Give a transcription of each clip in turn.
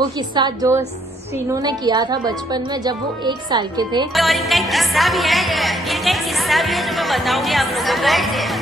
वो किस्सा जो सीनू ने किया था बचपन में जब वो 1 साल के थे। और इनका एक किस्सा भी है, जो मैं बताऊंगी आप लोगों को।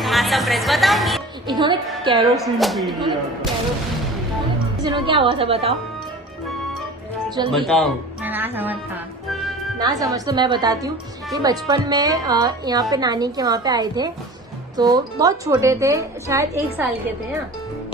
हाँ, सरप्राइज बताऊंगी। इन्होंने कैरोसिन सीनू क्या हुआ था बताओ जल्दी बताओ। मैं ना समझ था। ना समझ तो मैं बताती हूँ। ये बचपन में यहाँ पे नानी के वहाँ पे आए थे तो बहुत छोटे थे, शायद 1 साल के थे।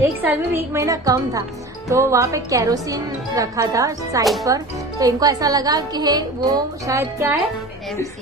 1 साल में भी 1 महीना कम था। तो वहाँ पे कैरोसिन रखा था साइड पर, तो इनको ऐसा लगा कि वो शायद क्या है,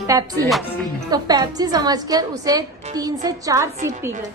पेप्सी है। तो पेप्सी समझकर उसे 3 से 4 सिप पी गए,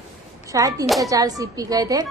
शायद 3 से 4 सिप पी गए थे।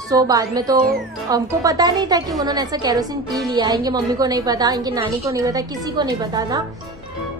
सो बाद में तो हमको पता नहीं था कि उन्होंने ऐसा कैरोसिन पी लिया। इनकी मम्मी को नहीं पता, इनकी नानी को नहीं पता, किसी को नहीं पता था।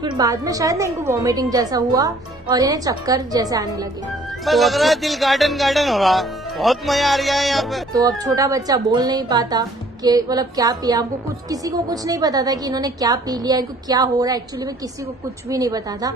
फिर बाद में शायद ना इनको वॉमिटिंग जैसा हुआ और इन्हें चक्कर जैसे आने लगे। तो लग रहा है दिल गार्डन गार्डन हो रहा है, बहुत मजा आ रहा है यहाँ पे। तो अब छोटा बच्चा बोल नहीं पाता कि मतलब क्या पिया। हमको कुछ, किसी को कुछ नहीं पता था कि इन्होंने क्या पी लिया, इनको क्या हो रहा है। एक्चुअली में किसी को कुछ भी नहीं पता था।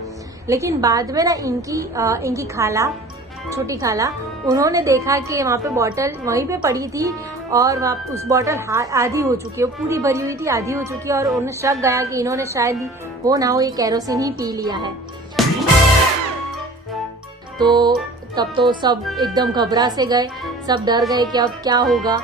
लेकिन बाद में ना इनकी खाला, छोटी खाला, उन्होंने देखा कि वहाँ पे बॉटल वहीं पे पड़ी थी और उस बॉटल आधी हो चुकी है, पूरी भरी हुई थी, आधी हो चुकी है। और उन्हें शक गया कि इन्होंने शायद हो ना हो ये कैरोसिन ही पी लिया है। तो तब तो सब एकदम घबरा से गए, सब डर गए कि अब क्या होगा।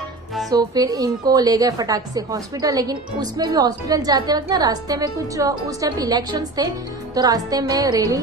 सो फिर इनको ले गए फटाक से हॉस्पिटल। लेकिन उसमें भी हॉस्पिटल जाते वक्त ना रास्ते में कुछ, उस टाइम इलेक्शंस थे तो रास्ते में रैली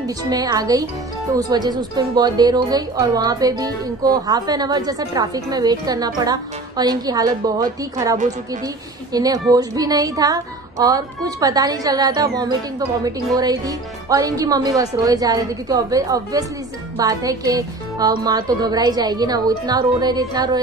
बीच में आ गई, तो उस वजह से उस पर भी बहुत देर हो गई। और वहाँ पे भी इनको ½ एन आवर जैसा ट्रैफिक में वेट करना पड़ा और इनकी हालत बहुत ही खराब हो चुकी थी। इन्हें होश भी नहीं था और कुछ पता नहीं चल रहा था। वॉमिटिंग पे वॉमिटिंग हो रही थी और इनकी मम्मी बस रोए जा रही थी, क्योंकि ऑब्वियसली बात है कि माँ तो घबराई जाएगी ना। वो इतना रो रहे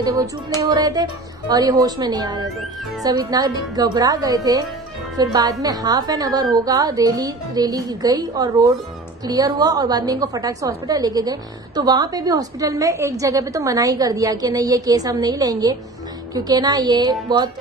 थे, वो चुप नहीं हो रहे थे और ये होश में नहीं आ रहे थे। सब इतना घबरा गए थे। फिर बाद में ½ एन आवर होगा, रैली गई और रोड क्लियर हुआ और बाद में इनको फटाक से हॉस्पिटल लेके गए। तो वहां पे भी हॉस्पिटल में एक जगह पे तो मना ही कर दिया कि नहीं, ये केस हम नहीं लेंगे, क्योंकि ना ये बहुत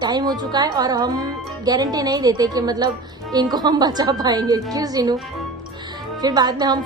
टाइम हो चुका है और हम गारंटी नहीं देते कि मतलब इनको हम बचा पाएंगे। क्यों सीनू? फिर बाद में हम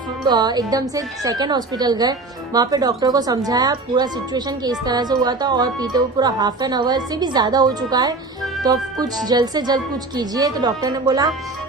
एकदम से सेकंड हॉस्पिटल गए। वहाँ पे डॉक्टर को समझाया पूरा सिचुएशन कि इस तरह से हुआ था और पीते हुए पूरा ½ एन आवर से भी ज्यादा हो चुका है, तो अब कुछ जल्द से जल्द कुछ कीजिए। तो डॉक्टर ने बोला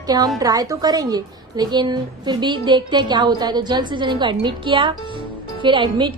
कि हम ट्राई तो करेंगे लेकिन फिर भी देखते हैं क्या होता है। तो जल्द से जल्द इनको एडमिट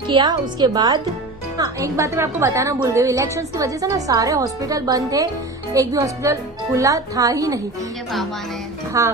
किया। उसके बाद हाँ, एक बात मैं आपको बताना भूल गई, इलेक्शंस की वजह से ना सारे हॉस्पिटल बंद थे, एक भी हॉस्पिटल खुला था ही नहीं।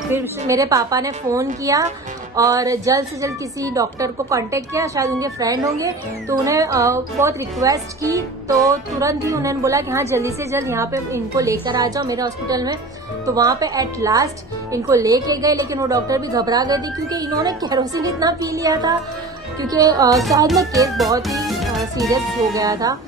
फिर मेरे पापा ने फोन किया और जल्द से जल्द किसी डॉक्टर को कांटेक्ट किया, शायद उनके फ्रेंड होंगे, तो उन्हें बहुत रिक्वेस्ट की। तो तुरंत ही उन्होंने बोला कि हाँ जल्दी से जल्द यहाँ पे इनको लेकर आ जाओ मेरे हॉस्पिटल में। तो वहाँ पे एट लास्ट इनको लेके गए, लेकिन वो डॉक्टर भी घबरा गए थे क्योंकि इन्होंने कैरोसिन इतना पी लिया था, क्योंकि शायद ना केस बहुत ही सीरियस हो गया था।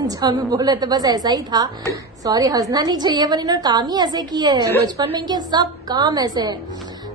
जहाँ मैं बोल रहे थे बस ऐसा ही था। सॉरी, हंसना नहीं चाहिए पर इन्होंने काम ही ऐसे किए हैं, बचपन में इनके सब काम ऐसे है।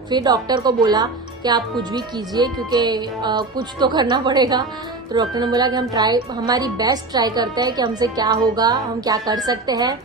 फिर डॉक्टर को बोला कि आप कुछ भी कीजिए क्योंकि कुछ तो करना पड़ेगा। तो डॉक्टर ने बोला कि हमारी बेस्ट ट्राई करते हैं कि हमसे क्या होगा, हम क्या कर सकते हैं।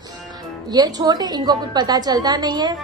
ये छोटे, इनको कुछ पता चलता नहीं है,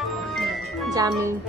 जामीन,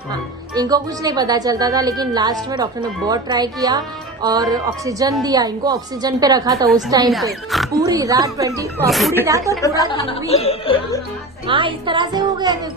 हाँ, इनको कुछ नहीं पता चलता था। लेकिन लास्ट में डॉक्टर ने बहुत ट्राई किया और ऑक्सीजन दिया। इनको ऑक्सीजन पे रखा था उस टाइम पे पूरी रात और पूरा दिन भी। हाँ, इस तरह से हो गया तो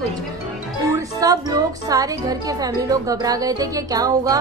सब लोग, सारे घर के फैमिली लोग घबरा गए थे कि क्या होगा।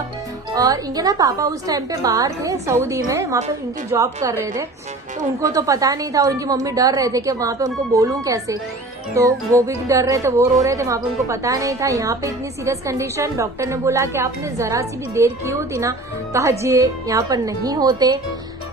और इनके ना पापा उस टाइम पे बाहर थे सऊदी में, वहाँ पे इनकी जॉब कर रहे थे, तो उनको तो पता नहीं था और इनकी मम्मी डर रहे थे कि वहाँ पे उनको बोलूं कैसे। तो वो भी डर रहे थे, वो रो रहे थे, वहाँ पे उनको पता नहीं था। यहाँ पे इतनी सीरियस कंडीशन, डॉक्टर ने बोला कि आपने जरा सी भी देर की होती ना तो आज ये यहाँ पर नहीं होते।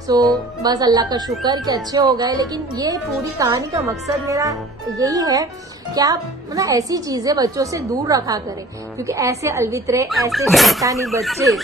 सो बस अल्लाह का शुक्र कि अच्छे हो गए। लेकिन ये पूरी कहानी का मकसद मेरा यही है कि आप ना ऐसी चीजें बच्चों से दूर रखा करें, क्योंकि ऐसे अलवित्रे, ऐसे शैतानी बच्चे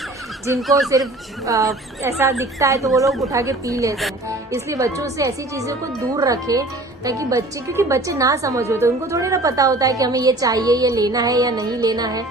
जिनको सिर्फ ऐसा दिखता है तो वो लोग उठा के पी लेते हैं। इसलिए बच्चों से ऐसी चीजों को दूर रखें ताकि क्योंकि बच्चे ना समझ होते, उनको थोड़ी ना पता होता है कि हमें ये चाहिए, ये लेना है या नहीं लेना है।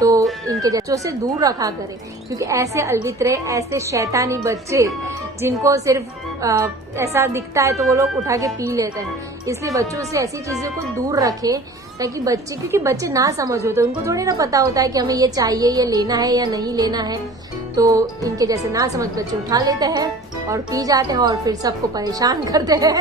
तो इनके बच्चों से दूर रखा करें, क्योंकि ऐसे अलवित्रे, ऐसे शैतानी बच्चे जिनको सिर्फ ऐसा दिखता है तो वो लोग उठा के पी लेते हैं। इसलिए बच्चों से ऐसी चीजों को दूर रखें ताकि क्योंकि बच्चे ना समझ होते, उनको थोड़ी ना पता होता है कि हमें ये चाहिए, ये लेना है या नहीं लेना है। तो इनके जैसे ना समझ बच्चे उठा लेते हैं और पी जाते हैं और फिर सबको परेशान करते हैं।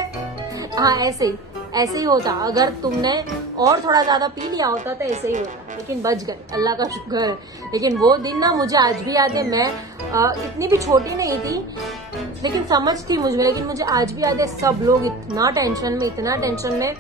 हाँ ऐसे ही होता। अगर तुमने और थोड़ा ज्यादा पी लिया होता तो ऐसे ही होता, लेकिन बच गए, अल्लाह का शुक्र है। लेकिन वो दिन ना मुझे आज भी याद है। मैं इतनी भी छोटी नहीं थी, लेकिन समझ थी मुझ में। लेकिन मुझे आज भी याद है, सब लोग इतना टेंशन में।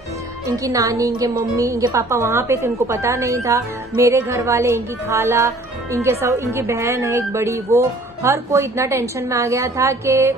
इनकी नानी, इनके मम्मी, इनके पापा वहां पे थे, उनको पता नहीं था। मेरे घर वाले, इनकी खाला, इनकी बहन है एक बड़ी, वो हर कोई इतना टेंशन में आ गया था कि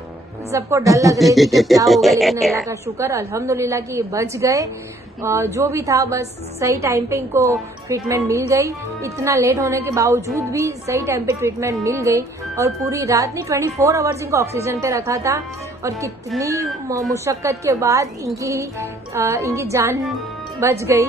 सबको डर लग रही थी कि क्या होगा। लेकिन अल्लाह का शुक्र, अल्हम्दुलिल्लाह कि ये बच गए। जो भी था बस सही टाइम पे इनको ट्रीटमेंट मिल गई। इतना लेट होने के बावजूद भी सही टाइम पे ट्रीटमेंट मिल गई। और पूरी रात नहीं, 24 आवर्स इनको ऑक्सीजन पे रखा था। और कितनी मुशक्कत के बाद इनकी जान बच गई।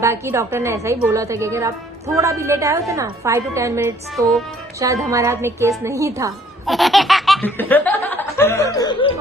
बाकी डॉक्टर ने ऐसा ही बोला था कि अगर आप थोड़ा भी लेट आए होते ना, 5 to 10 मिनट्स, तो शायद हमारे हाथ में केस नहीं था।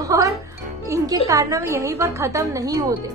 और इनके कारनामे यहीं पर खत्म नहीं होते।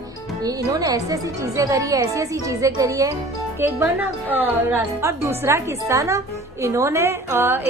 इन्होंने ऐसी चीजें करी है कि एक बार ना और दूसरा किस्सा ना, इन्होंने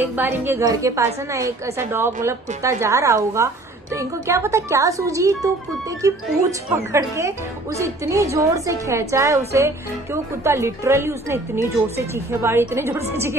एक बार इनके घर के पास है ना एक ऐसा डॉग, मतलब कुत्ता जा रहा होगा, तो इनको क्या पता क्या सूझी, तो कुत्ते की पूंछ पकड़ के उसे इतनी जोर से खींचा है उसे कि वो कुत्ता लिटरली, उसने इतनी जोर से चीखे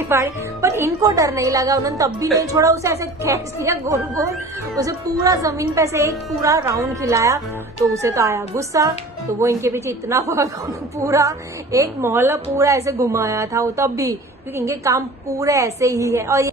पाड़ी, पर इनको डर नहीं लगा। उन्होंने तब भी नहीं छोड़ा, उसे ऐसे खींच लिया गोल गोल, उसे पूरा जमीन पे से एक पूरा राउंड खिलाया। तो उसे तो आया गुस्सा, तो वो इनके पीछे इतना पूरा एक मोहल्ला पूरा ऐसे घुमाया था वो, तब भी, क्योंकि इनके काम पूरे ऐसे ही है।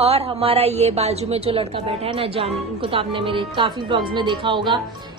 और हमारा ये बाजू में जो लड़का बैठा है ना, जानी, इनको तो आपने मेरे काफी ब्लॉग्स में देखा होगा।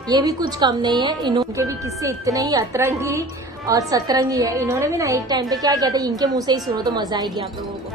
ये भी कुछ कम नहीं है, इनके भी किस्से इतने ही अतरंगी और सतरंगी है। इन्होंने भी ना एक टाइम पे क्या किया था, इनके मुंह से ही सुनो तो मजा आएगी आप लोगों को।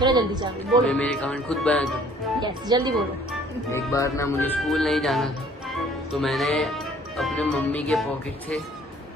चलो जल्दी जानी बोलो, मेरे कहानी खुद बयान करूं। यस जल्दी बोलो। एक बार ना मुझे स्कूल नहीं जाना था, तो मैंने अपने मम्मी के पॉकेट से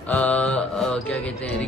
क्या कहते हैं,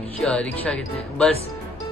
रिक्शा कहते हैं,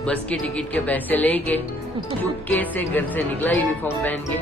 बस के टिकट के पैसे लेके चुपके से घर से निकला यूनिफॉर्म पहन के,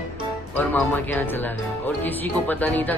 और मामा के यहाँ चला गया। और किसी को पता नहीं था।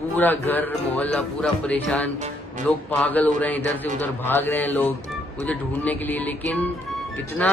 पूरा घर मोहल्ला पूरा परेशान, लोग पागल हो रहे हैं, इधर से उधर भाग रहे हैं लोग मुझे ढूंढने के लिए। लेकिन इतना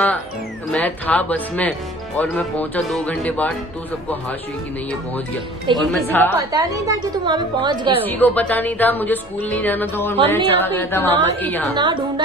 मैं था बस में, और मैं पहुंचा 2 घंटे बाद, तो सबको हाश हुई कि नहीं ये पहुंच गया। और मैं था, पता नहीं था कि तुम वहाँ पे पहुँच गए। किसी को पता नहीं था, मुझे स्कूल नहीं जाना था, और मैं चला गया था मामा के यहाँ।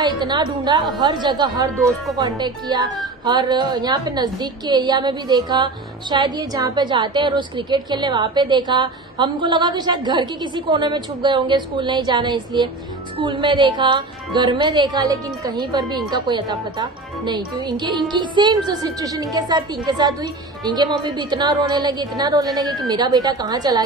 इतना ढूंढा, हर जगह हर दोस्त को कांटेक्ट किया, हर यहाँ पे नजदीक के एरिया में भी देखा, शायद ये जहाँ पे जाते हैं रोज क्रिकेट खेलने वहाँ पे देखा। हमको लगा कि शायद घर के किसी कोने में छुप गए होंगे, स्कूल नहीं जाना इसलिए। स्कूल में देखा, घर में देखा, लेकिन कहीं पर भी इनका कोई अता पता नहीं। क्यों इनकी सेम सिचुएशन इनके साथ हुई। इनके मम्मी भी इतना रोने लगे कि मेरा बेटा कहाँ चला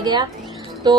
गया। तो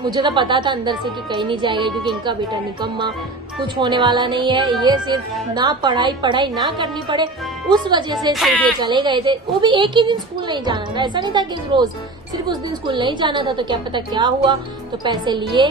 मुझे तो पता था अंदर से कि कहीं नहीं जाएगा, क्योंकि इनका बेटा निकम्मा, कुछ होने वाला नहीं है। ये सिर्फ ना पढ़ाई ना करनी पड़े, उस वजह से सिर्फ ये चले गए थे। वो भी एक ही दिन स्कूल नहीं जाना था, ऐसा नहीं था कि रोज, सिर्फ उस दिन स्कूल नहीं जाना था। तो क्या पता क्या हुआ, तो पैसे लिए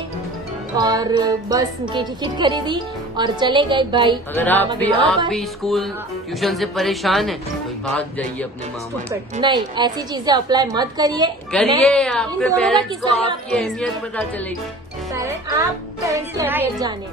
और बस उनकी टिकट खरीदी और चले गए भाई। अगर आप भी स्कूल ट्यूशन से परेशान है तो भाग जाइए अपने मामा के। नहीं, ऐसी चीजें अप्लाई मत करिए। आपके पेरेंट्स को आपकी अहमियत पता चलेगी। आप पेरेंट्स की अहमियत जाने,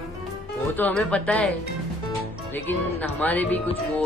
वो तो हमें पता है, लेकिन हमारे भी कुछ वो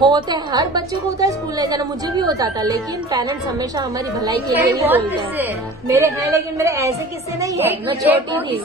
होते हैं, हर बच्चे को होता है स्कूल नहीं जाना, मुझे भी होता था। लेकिन पेरेंट्स हमेशा हमारी भलाई के लिए ही बोलते हैं। मेरे हैं, लेकिन मेरे ऐसे किस्से नहीं है। मैं छोटी थी,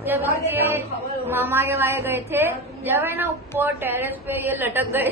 जब इनके मामा के भाई गए थे, जब है ना ऊपर टेरेस पे ये लटक गए।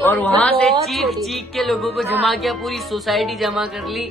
और वहाँ से चीख के लोगों को जमा किया, पूरी सोसाइटी जमा कर ली।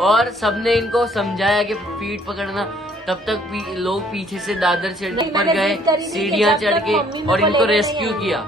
और सबने इनको समझाया कि फीट पकड़ना। तब तक लोग पीछे से दादर चढ़ पर गए, सीढ़ियाँ चढ़ के, और इनको रेस्क्यू किया।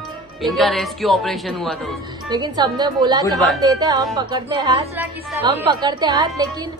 इनका रेस्क्यू ऑपरेशन हुआ था उसमें। लेकिन सबने बोला कि हम देते, हम पकड़ते हाथ, लेकिन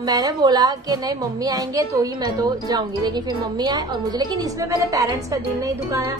मैंने बोला कि नहीं, मम्मी आएंगे तो ही मैं तो जाऊंगी। लेकिन फिर मम्मी आए और मुझे, लेकिन इसमें मैंने पेरेंट्स का दिल नहीं दुखाया,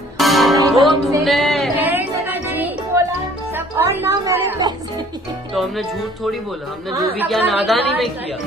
झूठ बोला और ना मैंने पैसे। तो हमने झूठ थोड़ी बोला, हमने जो भी किया नादानी में किया।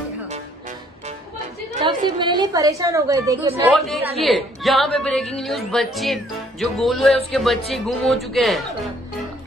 तब सिर्फ मेरे लिए परेशान हो गए थे कि और देखिए यहाँ पे ब्रेकिंग न्यूज, बच्चे जो गोलू है उसके बच्चे गुम हो चुके हैं।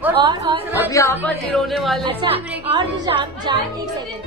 और अब यहाँ पर ही रोने वाले हैं। अच्छा, और एक सेकंड,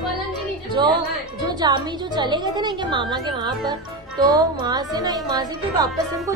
जो जामी जो चले गए थे ना इनके मामा के वहाँ पर, तो वहाँ से फिर वापस इनको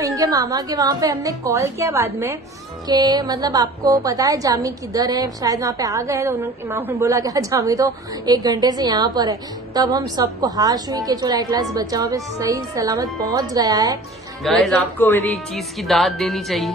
इनके मामा के वहाँ पे हमने कॉल किया बाद में कि मतलब आपको पता है जामी किधर है, शायद वहाँ पे आ गए हैं। तो उन्होंने मामा ने बोला कि जामी तो 1 घंटे से यहाँ पर है। तब हम सबको हाश हुई कि चलो एट लास्ट बच्चा वहाँ पे सही सलामत पहुँच गया है। गाइस आपको मेरी एक चीज की दाद देनी चाहिए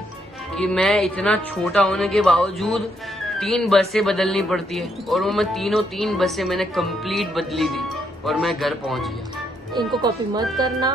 कि मैं इतना छोटा होने के बावजूद 3 बसें बदलनी पड़ती है, और वो मैं 3 बसें मैंने कंप्लीट बदली थी और मैं घर पहुंच गया। इनको कॉपी मत करना,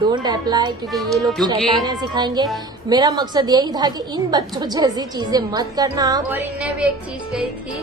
डोंट अप्लाई, क्योंकि ये लोग शैतानियां सिखाएंगे। मेरा मकसद यही था कि इन बच्चों जैसी चीजें मत करना आप। और इनने भी एक चीज कही थी,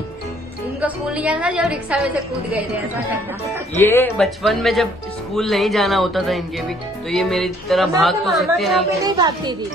इनको स्कूल नहीं जाना जब रिक्शा में से कूद गए थे, ऐसा करना। ये बचपन में जब स्कूल नहीं जाना होता था इनके भी, तो ये मेरी तरह भाग तो सकते नहीं भागती थी।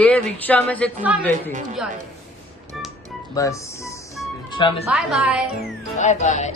ये रिक्शा में से कूद गए थे, बस रिक्शा में। Bye bye bye bye.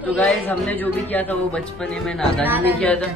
तो गाइस हमने जो भी किया था वो बचपने में नादानी में किया था।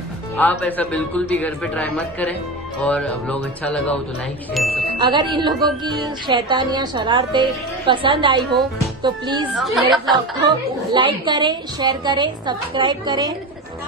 आप ऐसा बिल्कुल भी घर पे ट्राई मत करें, और अब लोग अच्छा लगा हो तो लाइक शेयर सब। अगर इन लोगों की शैतानियां शरारतें पसंद आई हो तो प्लीज मेरे ब्लॉग को लाइक करें, शेयर करें, सब्सक्राइब करें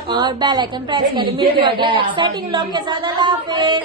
और बेल आइकन प्रेस करें। मिलते हैं एक्साइटिंग ब्लॉग के साथ। अल्लाह हाफिज।